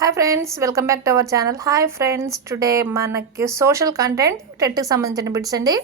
Hi friends, welcome back to our channel. Hi friends, today మనకి social content టెట్కి సంబంధించిన bits అండి.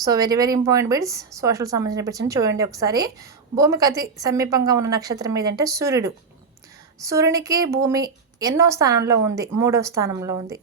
So very important bits, social సంబంధించిన bits అని చూడండి ఒకసారి. భూమికి అతి సమీపంగా ఉన్న నక్షత్రం ఏదంటే సూర్యుడు. సూర్యునికి భూమి ఎన్నో స్థానంలో ఉంది? 3వ స్థానంలో ఉంది.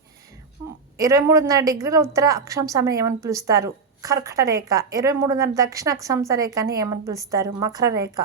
23.5 డిగ్రీల ఉత్తర అక్షాంశాన్ని ఏమని పిలుస్తారు? కర్కట రేఖ. 23.5 దక్షిణ అక్షాంశ రేఖని ఏమని పిలుస్తారు? మకర రేఖ.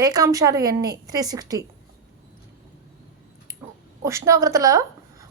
రేఖాంశాలు ఎన్ని? 360.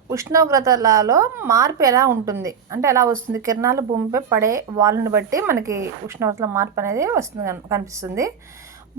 ఉష్ణోగ్రతలలో మార్పు ఎలా ఉంటుంది అంటే ఎలా వస్తుంది? కిరణాలు భూమిపై పడే వాళ్ళని బట్టి మనకి ఉష్ణోగ్రతల మార్పు అనేది వస్తుంది కనిపిస్తుంది.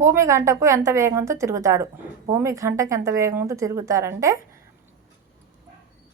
భూమి గంటకు ఎంత వేగంతో తిరుగుతాడు? భూమి గంటకు ఎంత వేగంతో తిరుగుతారంటే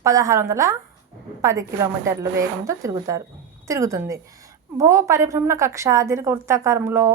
1610 కిలోమీటర్ల వేగంతో తిరుగుతుంది. భూ పరిభ్రమణ కక్ష దీర్ఘ వృత్తాకారంలో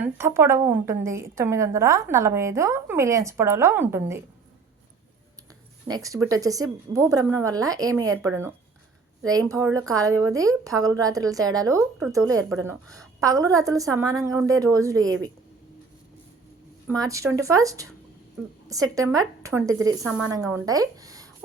ఎంత పొడవు ఉంటుంది? 945 మిలియన్స్ పొడవులో ఉంటుంది. నెక్స్ట్ బిట్ వచ్చేసి భూభ్రమణం వల్ల ఏమి ఏర్పడును? రెయిన్ఫాల్లో కాల వ్యవధి, పగలు రాత్రుల తేడాలు, ఋతువులు ఏర్పడును. పగలు రాత్రులు సమానంగా ఉండే రోజులు ఏవి? మార్చి 21, సెప్టెంబర్ 23 సమానంగా ఉంటాయి.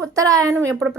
ఉత్తరాయణం ఎప్పుడు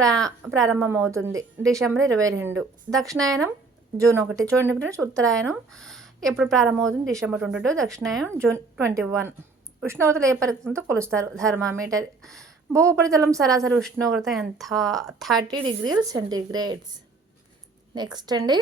ప్రారంభమవుతుంది? డిసెంబర్ 22. దక్షిణాయనం జూన్ 1. చూడండి ఫ్రెండ్స్, ఉత్తరాయణం ఎప్పుడు ప్రారంభమవుతుంది? డిసెంబర్ 22. దక్షిణాయనం జూన్ 21. ఉష్ణోగ్రతలు ఏ పరికరంతో కొలుస్తారు? థర్మామీటర్. భూ ఉపరితలం సరాసరి ఉష్ణోగ్రత ఎంత? 30 డిగ్రీల సెంటీగ్రేడ్స్. నెక్స్ట్ అండి,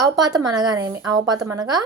అవపాతం అనగానేమి? అవపాతం అనగా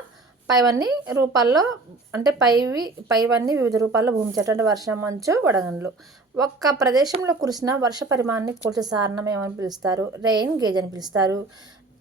పైవన్నీ రూపాల్లో అంటే పైవన్నీ వివిధ రూపాల్లో భూమి చెట్టు అంటే వర్షం, మంచు, వడగండ్లు. ఒక్క ప్రదేశంలో కురిసిన వర్ష పరిమాణాన్ని కొలిచే సాధనం ఏమని పిలుస్తారు? రెయిన్ గేజ్ అని పిలుస్తారు.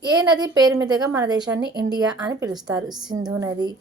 ఏ నది పేరు మీదుగా మన దేశాన్ని ఇండియా అని పిలుస్తారు? సింధు నది.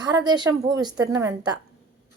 భారతదేశం భూ విస్తీర్ణం ఎంత?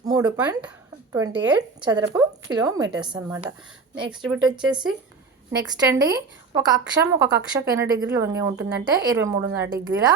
3.28 చదరపు కిలోమీటర్స్ అనమాట. నెక్స్ట్ బిట్ వచ్చేసి నెక్స్ట్ అండి, ఒక అక్షం ఒక కక్షకు ఎన్ని డిగ్రీలు వంగి ఉంటుందంటే 23.5 డిగ్రీల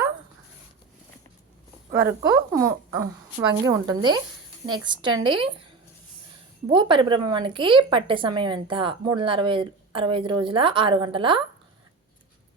వరకు వంగి ఉంటుంది. నెక్స్ట్ అండి, భూ పరిభ్రమణానికి పట్టే సమయం ఎంత? 365 రోజుల 6 గంటల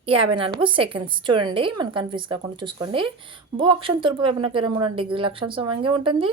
54 సెకండ్స్. చూడండి, మనం కన్ఫ్యూజ్ కాకుండా చూసుకోండి. భూ అక్షం తూర్పు వైపునకు 23 డిగ్రీల అక్షాంశం వంగి ఉంటుంది.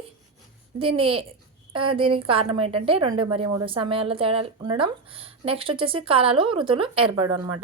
దీనికి కారణం ఏంటంటే 2 మరియు 3 సమయాల్లో తేడా ఉండడం. నెక్స్ట్ వచ్చేసి కాలాలు, ఋతువులు ఏర్పడడం అనమాట.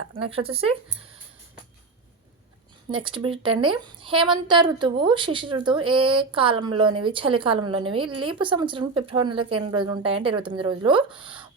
నెక్స్ట్ బిట్ అండి, హేమంత ఋతువు, శిశిర ఋతువు ఏ కాలంలోనివి? చలికాలంలోనివి. లీపు సంవత్సరం ఫిబ్రవరి నెలకు ఎన్ని రోజులు ఉంటాయంటే 29 రోజులు.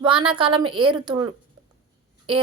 వానాకాలం ఏ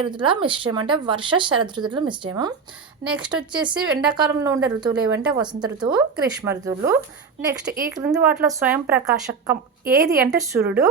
ఋతువుల మిశ్రమం అంటే వర్ష శరద్ ఋతువుల మిశ్రమం. నెక్స్ట్ వచ్చేసి ఎండాకాలంలో ఉండే ఋతువులు ఏవంటే వసంత ఋతువు, గ్రీష్మ ఋతువులు. నెక్స్ట్ ఈ క్రింది వాటిలో స్వయం ప్రకాశకం ఏది అంటే సూర్యుడు.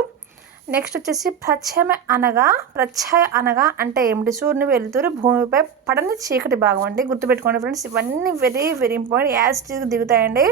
నెక్స్ట్ వచ్చేసి ప్రచ్ఛాయ అనగా అంటే ఏమిటి? సూర్యుని వెలుతురు భూమిపై పడని చీకటి భాగం అండి. గుర్తుపెట్టుకోండి ఫ్రెండ్స్, ఇవన్నీ వెరీ ఇంపార్టెంట్. యాజ్ దిగుతాయండి.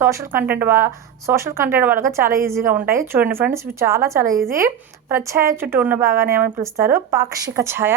సోషల్ కంటెంట్ వాళ్ళకి చాలా ఈజీగా ఉంటాయి. చూడండి ఫ్రెండ్స్, ఇవి చాలా ఈజీ. ప్రచ్ఛాయ చుట్టూ ఉన్న భాగాన్ని ఏమని పిలుస్తారు? పాక్షిక ఛాయ.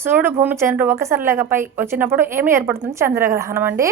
సూర్యుడు, భూమి, చంద్రుడు ఒకసారి లేకపై వచ్చినప్పుడు ఏమి ఏర్పడుతుంది? చంద్రగ్రహణం అండి.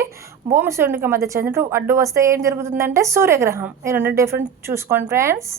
భూమి సూర్యునికి మధ్య చంద్రుడు అడ్డు వస్తే ఏం జరుగుతుందంటే సూర్యగ్రహణం. ఈ రెండు డిఫరెంట్ చూసుకోండి ఫ్రెండ్స్.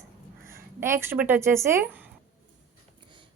నెక్స్ట్ బిట్ వచ్చేసి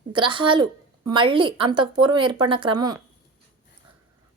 గ్రహాలు మళ్ళీ అంతకు పూర్వం ఏర్పడిన క్రమం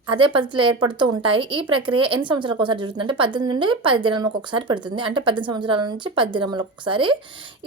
అదే పద్ధతిలో ఏర్పడుతూ ఉంటాయి. ఈ ప్రక్రియ ఎన్ని సంవత్సరాలకు ఒకసారి జరుగుతుంది అంటే 18 నుండి 10 దినములకు ఒకసారి పెడుతుంది. అంటే 18 సంవత్సరాల నుంచి 10 దినములకు ఒకసారి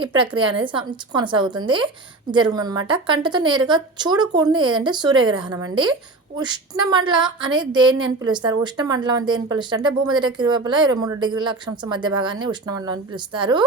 ఈ ప్రక్రియ అనేది కొనసాగుతుంది, జరుగునమాట. కంటితో నేరుగా చూడకూడని ఏదంటే సూర్యగ్రహణం అండి. ఉష్ణమండలం అనేది దేన్ని అని పిలుస్తారు? ఉష్ణమండలం అని దేన్ని పిలుస్తారు అంటే భూమధ్య ఇరువైపులా 23 డిగ్రీల అక్షాంశం మధ్య భాగాన్ని ఉష్ణమండలం అని పిలుస్తారు.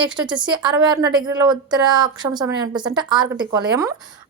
నెక్స్ట్ వచ్చేసి 66 డిగ్రీల ఉత్తర అక్షాంశం అని పిలుస్తారు అంటే ఆర్కిటిక్ వలయం.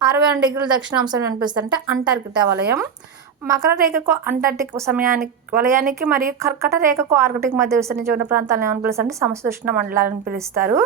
61 డిగ్రీల దక్షిణాంశం అని పిలుస్తారు అంటే అంటార్కిటా వలయం. మకర రేఖకు అంటార్టిక్ వలయానికి మరియు కర్కట రేఖకు ఆర్కిటిక్ మధ్య విస్తరించి ఉన్న ప్రాంతాలను ఏమని పిలుస్తారు అంటే సమశీతోష్ణ మండలాన్ని పిలుస్తారు.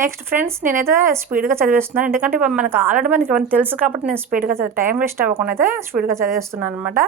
నెక్స్ట్ ఫ్రెండ్స్, నేనైతే స్పీడ్గా చదివేస్తున్నాను, ఎందుకంటే ఇప్పుడు మనకు ఆల్రెడీ ఇవన్నీ తెలుసు కాబట్టి నేను స్పీడ్గా టైం వేస్ట్ అవ్వకుండా అయితే స్పీడ్గా చదివేస్తున్నాను అనమాట.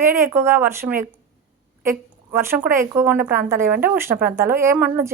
వేడి ఎక్కువగా వర్షం కూడా ఎక్కువగా ఉండే ప్రాంతాలు ఏవంటే ఉష్ణ ప్రాంతాలు. ఏ మండలం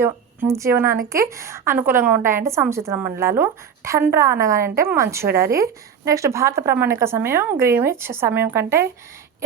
జీవనానికి అనుకూలంగా ఉంటాయంటే సమశీతోష్ణ మండలాలు. టండ్రా అనగానంటే మంచు ఎడారి. నెక్స్ట్ భారత ప్రామాణిక సమయం గ్రీనిచ్ సమయం కంటే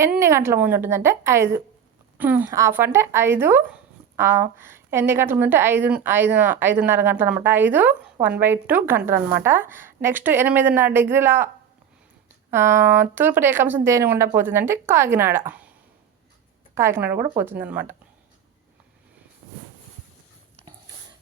ఎన్ని గంటల ముందు ఉంటుందంటే 5 హాఫ్ అంటే 5 ఎన్ని గంటల ముందు అంటే 5:30 గంటలు అనమాట. 5/1/2 గంటలు అనమాట. నెక్స్ట్ 8.5 డిగ్రీల తూర్పు రేఖాంశం దేని గుండా పోతుందంటే కాకినాడ కూడా పోతుంది అనమాట.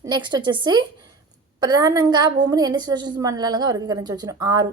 నెక్స్ట్ వచ్చేసి ప్రధానంగా భూమిని ఎన్ని శోషణ మండలాలుగా వర్గీకరించవచ్చును? 6.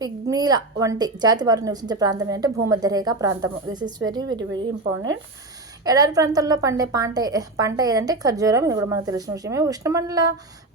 పిగ్మీల వంటి జాతి వారు నివసించే ప్రాంతం ఏంటంటే భూమధ్యరేఖ ప్రాంతము. This is very very very important. ఎడారి ప్రాంతాల్లో పండే పంట ఏదంటే ఖర్జూరం. ఇది కూడా మనకు తెలిసిన విషయమే. ఉష్ణమండల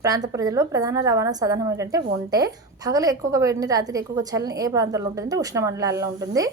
ప్రాంత ప్రజల్లో ప్రధాన రవాణా సాధనం ఏంటంటే ఒంటె. పగలు ఎక్కువగా వేడిని, రాత్రి ఎక్కువగా చల్లని ఏ ప్రాంతంలో ఉంటుందంటే ఉష్ణమండలాల్లో ఉంటుంది.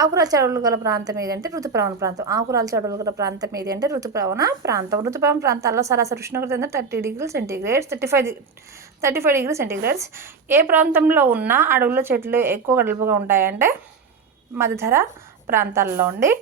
ఆకురాల్చే అడవులు గల ప్రాంతం ఏదంటే ఋతుప్రవణ ప్రాంతం. ఆకురాల్చే అడవులు గల ప్రాంతం ఏది అంటే ఋతుప్రవణ ప్రాంతం. ఋతుప్రవణ ప్రాంతాల్లో సరాసరి ఉష్ణోగ్రత 30 డిగ్రీల సెంటీగ్రేడ్, 35 డిగ్రీ సెంటీగ్రేడ్స్. ఏ ప్రాంతంలో ఉన్న అడవుల్లో చెట్లు ఎక్కువ గడుపుగా ఉంటాయంటే మధ్యధరా ప్రాంతాల్లో ఉండి.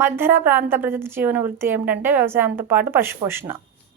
మధ్యధరా ప్రాంత ప్రజల జీవన వృత్తి ఏమిటంటే వ్యవసాయంతో పాటు పశుపోషణ.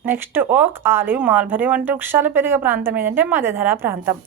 నెక్స్ట్ ఓక్, ఆలివ్, మాల్బరీ వంటి వృక్షాలు పెరిగే ప్రాంతం ఏంటంటే మధ్యధరా ప్రాంతం.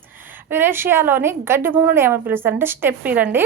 యురేషియాలోని గడ్డి భూములను ఏమని పిలుస్తారంటే స్టెప్పీలు అండి.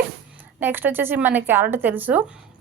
నెక్స్ట్ వచ్చేసి మనకి ఆల్రెడీ తెలుసు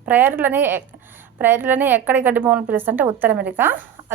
ప్రైర్లని ఎక్కడి గడ్డి భూములను పిలుస్తారంటే ఉత్తర అమెరికా.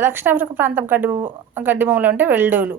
దక్షిణాఫ్రికా ప్రాంతం గడ్డి భూములు అంటే వెల్డోలు.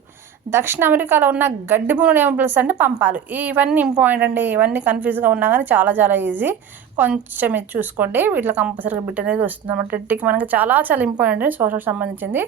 దక్షిణ అమెరికాలో ఉన్న గడ్డి భూములను ఏమని పిలుస్తారంటే పంపాలు. ఇవన్నీ ఇంపార్టెంట్ అండి. ఇవన్నీ కన్ఫ్యూజ్గా ఉన్నా కానీ చాలా చాలా ఈజీ. కొంచెం ఇది చూసుకోండి, వీటిలో కంపల్సరీగా బిట్ అనేది వస్తుంది అన్నమాట. టెట్కి మనకి చాలా చాలా ఇంపార్టెంట్ సోషల్ సంబంధించింది.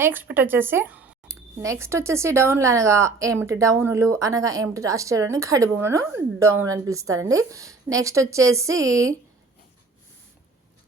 నెక్స్ట్ బిట్ వచ్చేసి డౌన్లు అనగా ఏమిటి? డౌనులు అనగా ఏమిటి? ఆస్ట్రేలియాలోని గడ్డి భూములను డౌన్ అని పిలుస్తారండి. నెక్స్ట్ వచ్చేసి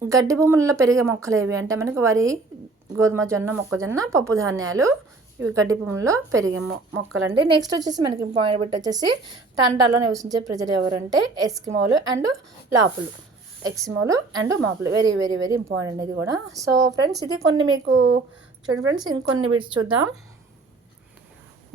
గడ్డి భూముల్లో పెరిగే మొక్కలు ఏవి అంటే మనకి వరి, గోధుమ, జొన్న, మొక్కజొన్న, పప్పు ధాన్యాలు. ఇవి గడ్డి భూముల్లో పెరిగే మొక్కలండి. నెక్స్ట్ వచ్చేసి మనకి ఇంపార్టెంట్ బిట్ వచ్చేసి టాండాలో నివసించే ప్రజలు ఎవరంటే ఎస్కిమోలు అండ్ లాపులు. మాపులు వెరీ వెరీ వెరీ ఇంపార్టెంట్ ఇది కూడా. సో ఫ్రెండ్స్, ఇది కొన్ని మీకు చూడండి ఫ్రెండ్స్, ఇంకొన్ని బిట్స్ చూద్దాం.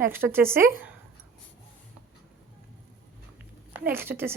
నెక్స్ట్ వచ్చేసి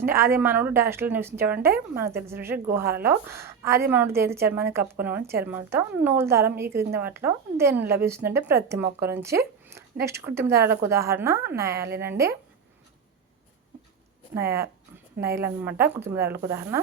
అండి ఆది మానవుడు డాష్లో నివసించాడంటే మనకు తెలిసిన విషయం గుహాలలో. ఆది మానవుడు దేని చర్మాన్ని కప్పుకునేవాడు? చర్మాలతో. నూలు దారం ఈ క్రింద వాటిలో దేని లభిస్తుందంటే ప్రతి మొక్క నుంచి. నెక్స్ట్ కృత్రిమ దారాలకు ఉదాహరణ నయాలినండి. నైల్ అనమాట కృత్రిమ దారాలకు ఉదాహరణ.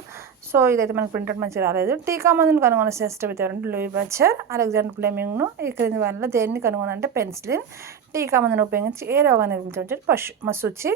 సో ఇదైతే మనకు ప్రింట్అవుట్ మంచిగా రాలేదు. టీకా మందును కనుగొన్న శాస్త్రవేత్త ఎవరంటే లూయి పాశ్చర్. అలెగ్జాండర్ ఫ్లెమింగ్ను ఈ క్రింది వారిలో దేన్ని కనుగొనంటే పెన్సిలిన్. టీకా మందును ఉపయోగించి ఏ రోగాన్ని నిర్మించవచ్చు? మసూచి.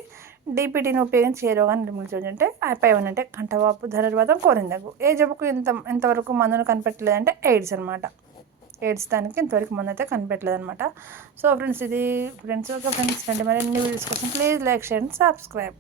డిపిటీని ఉపయోగించి ఏ రోగాన్ని నిర్మించవచ్చు? పైవన్ అంటే కంఠవాపు, ధనుర్వాతం, కోరిందగు. ఏ జబ్బుకు ఇంతవరకు మందును కనిపెట్టలేదంటే ఎయిడ్స్ అనమాట. ఎయిడ్స్ దానికి ఇంతవరకు మందు అయితే కనిపెట్టలేదు అనమాట. సో ఫ్రెండ్స్, ఇది ఫ్రెండ్స్ రండి. మరి ఎన్ని వీడియోస్ కోసం please like, share and subscribe.